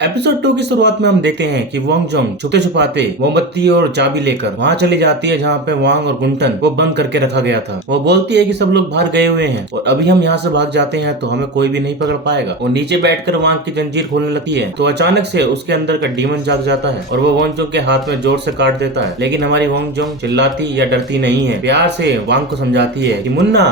Episode 2 की शुरुआत में हम देखते हैं कि वांग जोंग छुपते छुपाते मोमबत्ती और चाबी लेकर वहाँ चली जाती है जहाँ पे वांग और गुंटन को बंद करके रखा गया था। वो बोलती है कि सब लोग बाहर गए हुए हैं और अभी हम यहाँ से भाग जाते हैं तो हमें कोई भी नहीं पकड़ पाएगा। वो नीचे बैठकर वांग की जंजीर खोलने लगती है तो अचानक से उसके अंदर का डीमन जाग जाता है और वो वांग जोंग के हाथ में जोर से काट देता है। लेकिन हमारी वांग जोंग चिल्लाती या डरती नहीं है, प्यार से वांग को समझाती है कि मुन्ना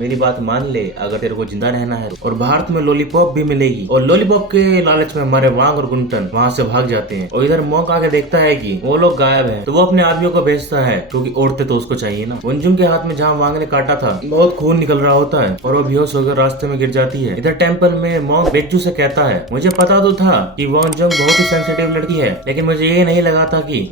मेरी बात मान ले, अगर तेरे को जिंदा रहना है और बाहर तुम्हें लॉलीपॉप भी मिलेगी। और लॉलीपॉप के लालच में हमारे वांग और गुंटन वहाँ से भाग जाते हैं। और इधर मॉन्क आके देखता है कि वो लोग गायब हैं तो वो अपने आदमियों को भेजता है क्योंकि औरतें तो उसको चाहिए ना। वंजुम के हाथ में जहाँ वांग ने काटा था बहुत खून निकल रहा होता है और वो बेहोश होकर रास्ते में गिर जाती है। इधर टेंपल में मॉन्क बेज्जू से कहता है मुझे पता तो था कि वंजुम बहुत ही सेंसिटिव लड़की है, लेकिन मुझे ये नहीं लगा था कि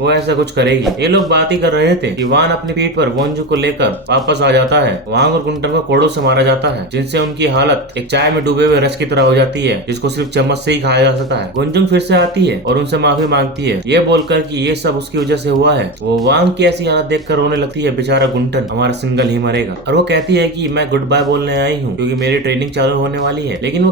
वो ऐसा कुछ करेगी। ये लोग बात ही कर रहे थे कि वान अपनी पीठ पर वंजू को लेकर वापस आ जाता है। वांग और गुंटन को कोड़ों से मारा जाता है जिनसे उनकी हालत एक चाय में डूबे हुए रस की तरह हो जाती है जिसको सिर्फ चम्मच से ही खाया जा सकता है। वंजुम फिर से आती है और उनसे माफी मांगती है ये बोलकर कि ये सब उसकी वजह से हुआ है। वो वांग की ऐसी हालत देखकर रोने लगती है, बेचारा गुंटन हमारा सिंगल ही मरेगा। और वो कहती है कि मैं गुड बाय बोलने आई हूँ क्योंकि मेरी ट्रेनिंग चालू होने वाली है। लेकिन वो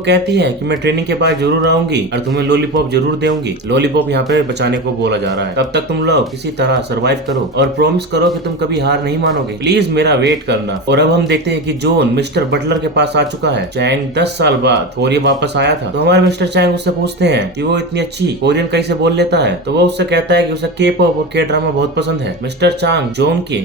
कहती है कि मैं ट्रेनिंग के बाद जरूर आऊंगी और तुम्हें लॉलीपॉप जरूर दूंगी। लॉलीपॉप यहाँ पे बचाने को बोला जा रहा है, तब तक तुम लोग किसी तरह सर्वाइव करो और प्रॉमिस करो कि तुम कभी हार नहीं मानोगे, प्लीज मेरा वेट करना। और अब हम देखते हैं कि जोन मिस्टर बटलर के पास आ चुका है। चैंग 10 साल बाद कोरिया वापस आया था तो हमारे मिस्टर चैंग उससे पूछते हैं कि वो इतनी अच्छी कोरियन कैसे बोल लेता है। तो वो उससे कहता है कि उसे के पॉप और के ड्रामा बहुत पसंद है। मिस्टर चांग जोन के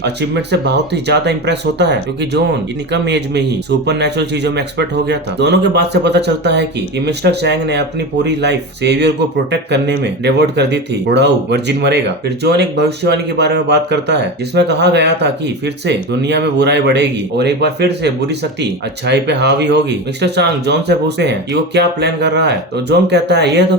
अचीवमेंट से बहुत ही ज्यादा इंप्रेस होता है क्योंकि जोन इतनी कम एज में ही सुपरनैचुरल चीजों में एक्सपर्ट हो गया था। दोनों के बात से पता चलता है कि मिस्टर चैंग ने अपनी पूरी लाइफ सेवियर को प्रोटेक्ट करने में डिवोट कर दी थी। बुढ़ाऊ वर्जिन मरेगा। फिर जोन एक भविष्यवाणी के बारे में बात करता है जिसमें कहा गया था कि फिर से दुनिया में बुराई बढ़ेगी और एक बार फिर से बुरी शक्ति अच्छाई पे हावी होगी। मिस्टर चांग जोन से पूछते हैं कि वो क्या प्लान कर रहा है तो जोन कहता है यह तो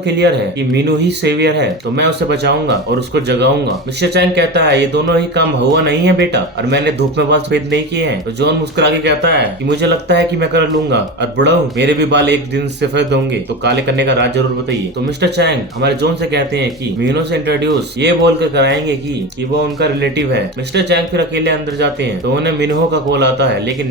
क्लियर है कि मीनू ही सेवियर है तो मैं उसे बचाऊंगा और उसको जगाऊंगा। मिस्टर चैंग कहता है ये दोनों ही काम हुआ नहीं है बेटा, और मैंने धूप में बाल सफेद नहीं किए हैं। तो जॉन मुस्कुरा के कहता है कि मुझे लगता है कि मैं कर लूंगा, और बुढ़ाऊ मेरे भी बाल एक दिन सफेद होंगे तो काले करने का राज जरूर बताइए। तो मिस्टर चैंग हमारे जॉन से कहते हैं कि मीनू से इंट्रोड्यूस ये बोलकर कराएंगे कि वो उनका रिलेटिव है। मिस्टर चैंग फिर अकेले अंदर जाते हैं तो उन्हें मिनहो का कॉल आता है, लेकिन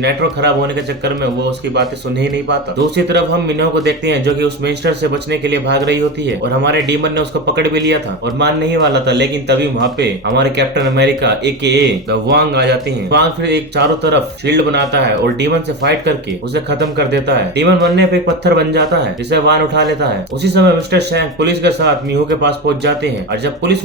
नेटवर्क खराब होने के चक्कर में वो उसकी बातें सुन ही नहीं पाता। दूसरी तरफ हम मिनहो को देखते हैं जो कि उस मिनिस्टर से बचने के लिए भाग रही होती है और हमारे डीमन ने उसको पकड़ भी लिया था और मान नहीं वाला था। लेकिन तभी वहाँ पे हमारे कैप्टन अमेरिका AKA द वांग आ जाते हैं। वांग फिर एक चारों तरफ शील्ड बनाता है और डीमन से फाइट करके उसे खत्म कर देता है। डीमन बनने पे एक पत्थर बन जाता है जिसे वान उठा लेता है। उसी समय मिस्टर शैंक पुलिस के साथ मीहू के पास पहुंच जाते हैं और जब पुलिस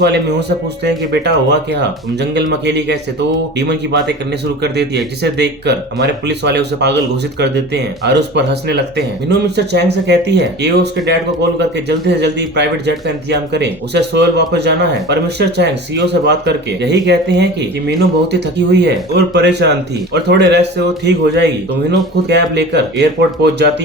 वाले मीहू से पूछते हैं कि बेटा हुआ क्या, तुम जंगल में अकेली कैसे, तो डीमन की बातें करने शुरू कर देती है जिसे देखकर हमारे पुलिस वाले उसे पागल घोषित कर देते हैं और उस पर हंसने लगते हैं। मीनू मिस्टर चैंग से कहती है कि वो उसके डैड को कॉल करके जल्दी से जल्दी प्राइवेट जेट का इंतजाम करें, उसे सोयल वापस जाना है। पर मिस्टर चैंग CEO से बात करके यही कहते हैं कि मीनू बहुत ही थकी हुई है और परेशान थी और थोड़े रेस्ट से वो ठीक हो जाएगी। तो मीनू खुद कैब लेकर एयरपोर्ट पहुंच जाती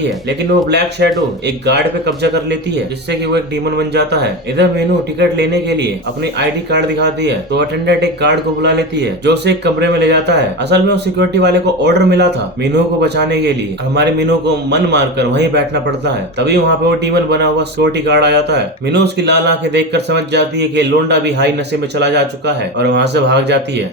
है, लेकिन वो ब्लैक शैडो एक गार्ड पे कब्जा कर लेती है जिससे कि वो एक डीमन बन जाता है। इधर मीनू टिकट लेने के लिए अपनी ID कार्ड दिखाती है तो अटेंडेंट एक गार्ड को बुला लेती है जो उसे एक कमरे में ले जाता है। असल में उस सिक्योरिटी वाले को ऑर्डर मिला था मीनू को बचाने के लिए, हमारे मीनू को मन मारकर वहीं बैठना पड़ता है। तभी वहाँ पे वो डीमन बना हुआ सिक्योरिटी गार्ड आ जाता है। मीनू उसकी लाल आंखें देखकर समझ जाती है कि लोंडा भी हाई नशे में चला जा चुका है और वहाँ से भाग जाती है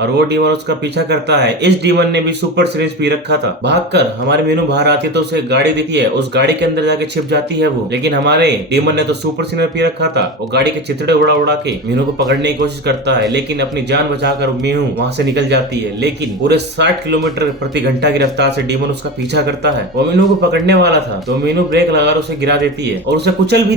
और वो डीमन उसका पीछा करता है। इस डीमन ने भी सुपर सिरिंज पी रखा था। भागकर हमारी मीनू बाहर आती है तो उसे गाड़ी देती है, उस गाड़ी के अंदर जाके छिप जाती है वो, लेकिन हमारे डीमन ने तो सुपर सिरिंज पी रखा था। वो गाड़ी के चिथड़े उड़ा उड़ा के मीनू को पकड़ने की कोशिश करता है, लेकिन अपनी जान बचाकर मीनू वहाँ से निकल जाती है। लेकिन पूरे 60 किलोमीटर प्रति घंटा की रफ्तार से डीमन उसका पीछा करता है। वो मीनू को पकड़ने वाला था तो मीनू ब्रेक लगाकर उसे गिरा देती है और उसे कुचल भी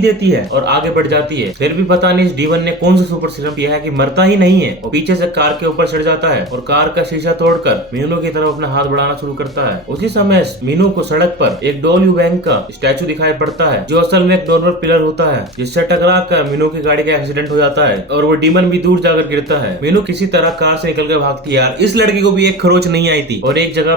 देती है और आगे बढ़ जाती है। फिर भी पता नहीं इस डीमन ने कौन सा सुपर सीरम पिया है कि मरता ही नहीं है। वो पीछे से कार के ऊपर चढ़ जाता है और कार का शीशा तोड़कर मीनू की तरफ अपना हाथ बढ़ाना शुरू करता है। उसी समय मीनू को सड़क पर एक डॉल यू बैंक का स्टैचू दिखाई पड़ता है जो असल में एक नॉर्मल पिलर होता है जिससे टकरा कर मीनू की गाड़ी का एक्सीडेंट हो जाता है और वो डीमन भी दूर जाकर गिरता है। मीनू किसी तरह कार से निकल कर भागती है। यार इस लड़की को भी एक खरोच नहीं आई थी और एक जगह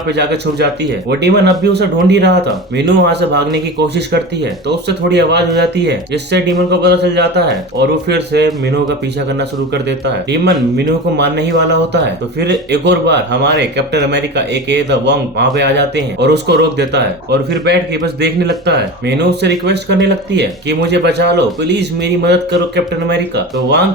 पे जाकर छुप जाती है। वो डीमन अब भी उसे ढूंढ ही रहा था। मीनू वहाँ से भागने की कोशिश करती है तो उससे थोड़ी आवाज हो जाती है जिससे डीमन को पता चल जाता है और वो फिर से मीनू का पीछा करना शुरू कर देता है। डीमन मीनू को मारने ही वाला होता है तो फिर एक और बार हमारे कैप्टन अमेरिका AKA द वांग वहाँ पे आ जाते हैं और उसको रोक देता है और फिर बैठ के बस देखने लगता है। मीनू उससे रिक्वेस्ट करने लगती है कि मुझे बचा लो, प्लीज मेरी मदद करो कैप्टन अमेरिका। तो वांग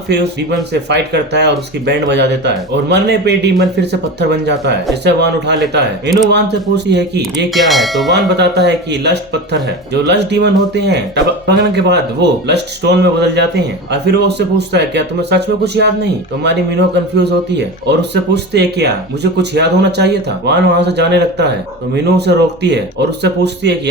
फिर उस डीमन से फाइट करता है और उसकी बैंड बजा देता है और मरने पे डीमन फिर से पत्थर बन जाता है जिससे वान उठा लेता है। मीनू वान से पूछती है कि ये क्या है तो वान बताता है कि लस्ट पत्थर है। जो लस्ट डीमन होते हैं टपकने के बाद वो लस्ट स्टोन में बदल जाते हैं। और फिर वो उससे पूछता है क्या तुम्हें सच में कुछ याद नहीं? तो हमारी मीनू कंफ्यूज होती है और उससे पूछती है क्या मुझे कुछ याद होना चाहिए था? वान वहाँ से जाने लगता है तो मीनू उसे रोकती है और उससे पूछती है कि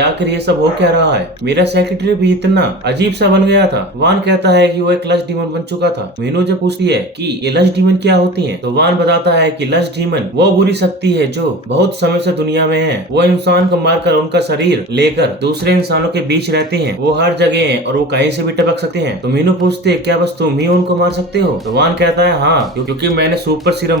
आखिर ये सब हो क्या रहा है? मेरा सेक्रेटरी भी इतना अजीब सा बन गया था। वान कहता है कि वो एक लस्ट डीमन बन चुका था। मीनू जो पूछती है कि ये लस्ट डीमन क्या होती हैं? तो वान बताता है कि लस्ट डीमन वो बुरी शक्ति है जो बहुत समय से दुनिया में है। वो इंसान को मारकर उनका शरीर लेकर दूसरे इंसानों के बीच रहते हैं। वो हर जगह हैं और वो कहीं से भी टपक सकते हैं। तो मीनू पूछते है क्या बस तुम ही उनको मार सकते हो? तो वान कहता है हाँ, क्योंकि मैंने सुपर सीरम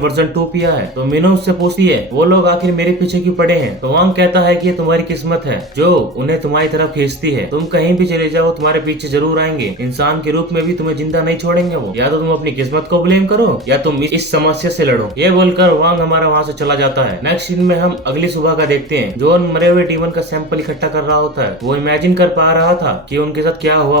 वर्जन 2 पिया है। तो मीनू उससे पूछती है वो लोग आखिर मेरे पीछे क्यों पड़े हैं? तो वान कहता है कि ये तुम्हारी किस्मत है जो उन्हें तुम्हारी तरफ खींचती है। तुम कहीं भी चले जाओ तुम्हारे पीछे जरूर आएंगे। इंसान के रूप में भी तुम्हें जिंदा नहीं छोड़ेंगे वो। या तो तुम अपनी किस्मत को ब्लेम करो या तुम इस समस्या से लड़ो। ये बोलकर वांग हमारा वहाँ से चला जाता है। नेक्स्ट सीन में हम अगली सुबह का देखते हैं। जॉन मरे हुए डीमन का सैंपल इकट्ठा कर रहा होता है। वो इमेजिन कर पा रहा था कि उनके साथ क्या हुआ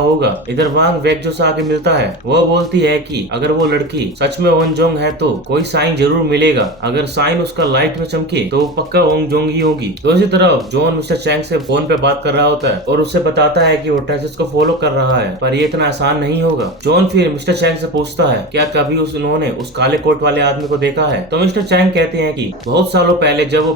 होगा। इधर वांग वेगजो से आके मिलता है। वो बोलती है कि अगर वो लड़की सच में वोंगजोंग है तो कोई साइन जरूर मिलेगा। अगर साइन उसका लाइट में चमके तो वो पक्का वोंगजोंग ही होगी। दूसरी तरफ जॉन मिस्टर चैंग से फोन पे बात कर रहा होता है और उससे बताता है कि वो टेसिस को फॉलो कर रहा है, पर ये इतना आसान नहीं होगा। जॉन फिर मिस्टर चैंग से पूछता है क्या कभी उन्होंने उस काले कोट वाले आदमी को देखा है? तो मिस्टर चैंग कहते हैं कि बहुत सालों पहले जब वो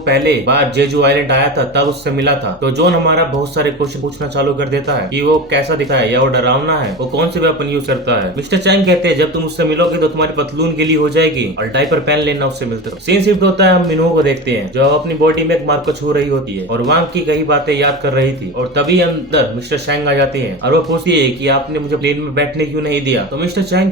पहले बार जेजू आइलैंड आया था तब उससे मिला था। तो जॉन हमारा बहुत सारे क्वेश्चन पूछना चालू कर देता है कि वो कैसा दिखता है, या वो डरावना है, वो कौन से वेपन यूज करता है। मिस्टर चैंग कहते हैं जब तुम उससे मिलोगे तो तुम्हारी पतलून गीली हो जाएगी और डायपर पहन लेना उससे मिलते। सीन शिफ्ट होता है, हम मिनू को देखते हैं जो अपनी बॉडी में एक मार्क को छू रही होती है और वांग की कई बातें याद कर रही थी। और तभी अंदर मिस्टर चैंग आ जाते हैं और वो पूछती है कि आपने मुझे प्लेन में बैठने क्यों नहीं दिया? तो मिस्टर चैंग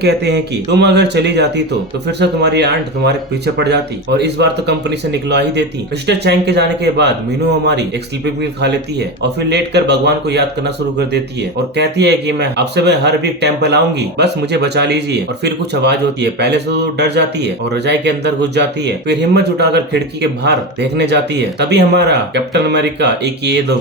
कहते हैं कि तुम अगर चली जाती तो फिर से तुम्हारी आंट तुम्हारे पीछे पड़ जाती और इस बार तो कंपनी से निकलवा ही देती। मिस्टर चैंग के जाने के बाद मीनू हमारी एक स्लीपिंग पिल खा लेती है और फिर लेटकर भगवान को याद करना शुरू कर देती है और कहती है कि मैं अब से मैं हर वीक टेंपल आऊंगी, बस मुझे बचा लीजिए। और फिर कुछ आवाज होती है। पहले से तो डर जाती है और रजाई के अंदर घुस जाती है। फिर हिम्मत जुटाकर खिड़की के बाहर देखने जाती है। तभी हमारा कैप्टन अमेरिका एके द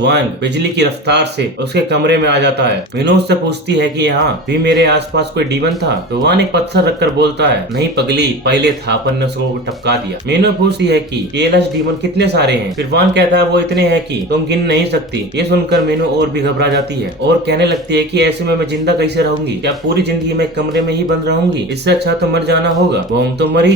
वांग बिजली की रफ्तार से उसके कमरे में आ जाता है। मीनू उससे पूछती है कि यहाँ भी मेरे आसपास कोई डीमन था? तो वान एक पत्थर रखकर बोलता है नहीं पगली, पहले था अपन ने उसको टपका दिया। मीनू पूछती है कि ये लश डीमन कितने सारे हैं? फिर वान कहता है वो इतने हैं कि तुम गिन नहीं सकती। ये सुनकर मीनू और भी घबरा जाती है और कहने लगती है कि ऐसे में मैं जिंदा कैसे रहूंगी? क्या पूरी जिंदगी में कमरे में ही बंद रहूंगी? इससे अच्छा तो मर जाना होगा। बॉम तो मर ही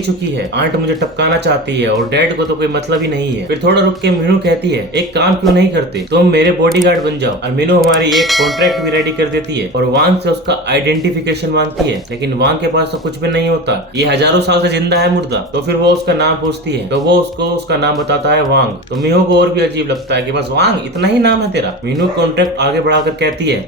चुकी है, आंट मुझे टपकाना चाहती है और डैड को तो कोई मतलब ही नहीं है। फिर थोड़ा रुक के मीनू कहती है एक काम क्यों नहीं करते, तुम मेरे बॉडीगार्ड बन जाओ। और मीनू हमारी एक कॉन्ट्रैक्ट भी रेडी कर देती है और वांग से उसका आइडेंटिफिकेशन मांगती है। लेकिन वांग के पास तो कुछ भी नहीं होता, ये हजारों साल से जिंदा है मुर्दा। तो फिर वो उसका नाम पूछती है तो वो उसको उसका नाम बताता है वांग। तो मीनू को और भी अजीब लगता है कि बस वांग इतना ही नाम है तेरा? मीनू कॉन्ट्रैक्ट आगे बढ़ाकर कहती है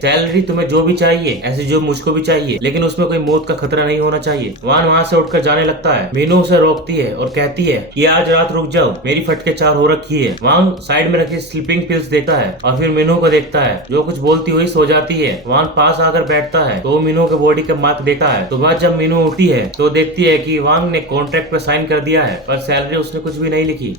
सैलरी तुम्हें जो भी चाहिए ऐसी जो मुझको भी चाहिए, लेकिन उसमें कोई मौत का खतरा नहीं होना चाहिए। वान वहाँ से उठकर जाने लगता है। मीनू उसे रोकती है और कहती है कि आज रात रुक जाओ, मेरी फटके 4 हो रखी है। वांग साइड में रखी स्लीपिंग पिल्स देखता है और फिर मीनू को देखता है जो कुछ बोलती हुई सो जाती है। वांग पास आकर बैठता है तो मीनू के बॉडी का मार्क देखा है। तो बाद जब मीनू उठती है तो देखती है कि वांग ने कॉन्ट्रैक्ट पे साइन कर दिया है पर सैलरी उसने कुछ भी नहीं लिखी।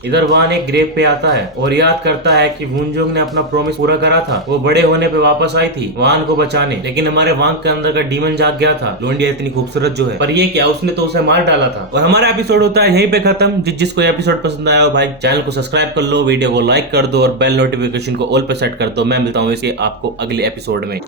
इधर वान एक ग्रेव पे आता है और याद करता है कि वुनजोंग ने अपना प्रॉमिस पूरा करा था। वो बड़े होने पे वापस आई थी वान को बचाने, लेकिन हमारे वांग के अंदर का डीमन जाग गया था। लोंडिया इतनी खूबसूरत जो है, पर ये क्या उसने तो उसे मार डाला था। और हमारा एपिसोड होता है यहीं पे खत्म। जिसको एपिसोड पसंद आया हो भाई चैनल को सब्सक्राइब कर लो, वीडियो को लाइक कर दो और बेल नोटिफिकेशन को ऑल पे सेट कर दो। मैं मिलता हूँ इसके आपको अगले एपिसोड में।